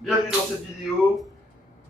Bienvenue dans cette vidéo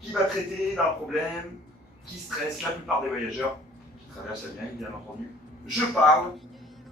qui va traiter d'un problème qui stresse la plupart des voyageurs qui traversent la mer, bien entendu. Je parle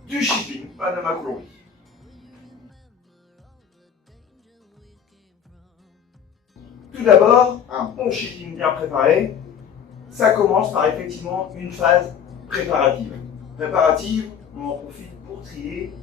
du shipping Panama-Colombie. Tout d'abord, un bon shipping bien préparé, ça commence par effectivement une phase préparative. Préparative, on en profite pour trier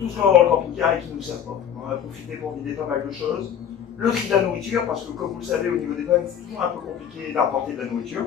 tout ce qu'on a dans le camping-car et qui ne nous sert pas. On en a profité pour vider pas mal de choses. Le tri de la nourriture, parce que comme vous le savez, au niveau des douanes, c'est toujours un peu compliqué d'importer de la nourriture.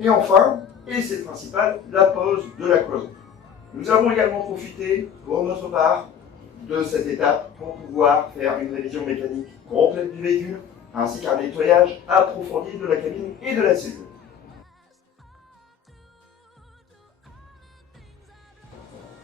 Et enfin, et c'est le principal, la pose de la cloison. Nous avons également profité, pour notre part, de cette étape pour pouvoir faire une révision mécanique complète du véhicule, ainsi qu'un nettoyage approfondi de la cabine et de la cellule.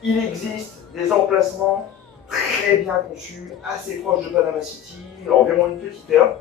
Il existe des emplacements très bien conçus, assez proches de Panama City, environ une petite heure,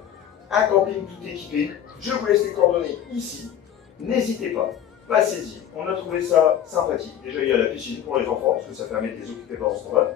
un camping tout équipé. Je vous laisse les coordonnées ici. N'hésitez pas, passez-y. On a trouvé ça sympathique. Déjà, il y a la piscine pour les enfants, parce que ça permet de les occuper pendant ce temps-là.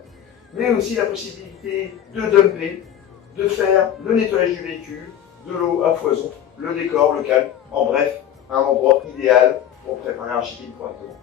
Mais aussi la possibilité de dumper, de faire le nettoyage du véhicule, de l'eau à foison, le décor, le calme. En bref, un endroit idéal pour préparer un shipping correctement.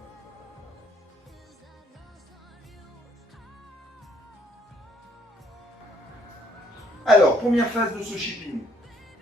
Alors, première phase de ce shipping,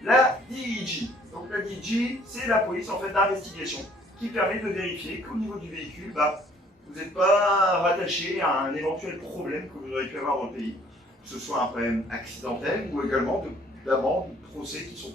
la DEG. Donc la DEG, c'est la police en fait d'investigation qui permet de vérifier qu'au niveau du véhicule, vous n'êtes pas rattaché à un éventuel problème que vous auriez pu avoir dans le pays, que ce soit un problème accidentel ou également d'amendes, de procès qui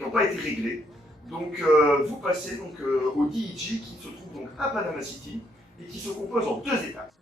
n'ont pas été réglés. Donc vous passez donc, au DEG qui se trouve donc à Panama City et qui se compose en deux étapes.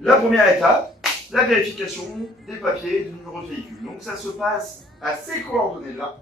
La première étape, la vérification des papiers et du numéro de véhicule. Donc ça se passe à ces coordonnées-là.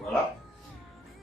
Voilà.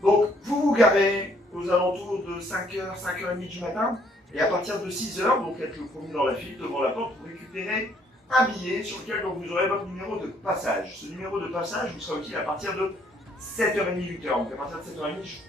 Donc vous vous garez aux alentours de 5h, 5h30 du matin. Et à partir de 6h, donc être le premier dans la file devant la porte, vous récupérez un billet sur lequel donc, vous aurez votre numéro de passage. Ce numéro de passage vous sera utile à partir de 7h30, 8h. Donc à partir de 7h30,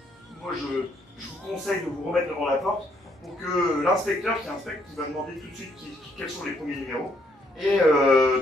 moi je vous conseille de vous remettre devant la porte pour que l'inspecteur qui inspecte, qui va demander tout de suite quels sont les premiers numéros. Et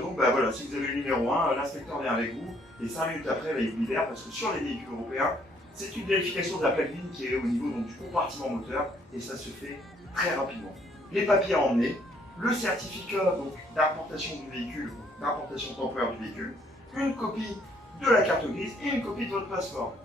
donc voilà, si vous avez le numéro 1, l'inspecteur vient avec vous et 5 minutes après, il vous libère parce que sur les véhicules européens, c'est une vérification de la plaque ligne qui est au niveau donc, du compartiment moteur et ça se fait très rapidement. Les papiers à emmener, le certificat d'importation du véhicule, d'importation temporaire du véhicule, une copie de la carte grise et une copie de votre passeport.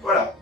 Voilà.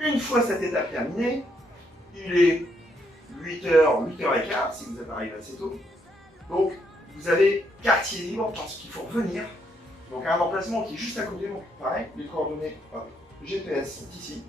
Une fois cette étape terminée, il est 8h, 8h15 si vous êtes arrivé assez tôt. Donc vous avez quartier libre parce qu'il faut revenir. Donc un emplacement qui est juste à côté, donc pareil, les coordonnées GPS sont ici.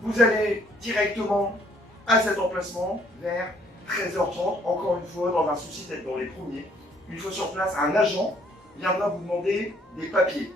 Vous allez directement à cet emplacement vers 13h30, encore une fois dans un souci d'être dans les premiers. Une fois sur place, un agent viendra vous demander des papiers.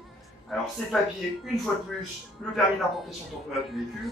Alors ces papiers, une fois de plus, le permis d'importation temporaire du véhicule,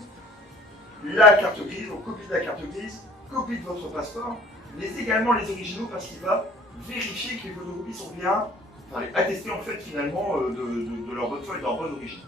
la carte grise, donc copie de la carte grise, copie de votre passeport, mais également les originaux parce qu'il va vérifier que les photocopies sont bien, attester en fait finalement de leur bonne foi et de leur bonne origine.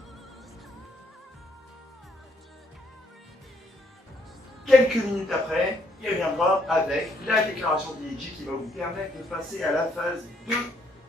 Quelques minutes après, il reviendra avec la déclaration d'IEG qui va vous permettre de passer à la phase 2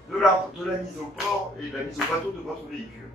de la mise au port et de la mise au bateau de votre véhicule.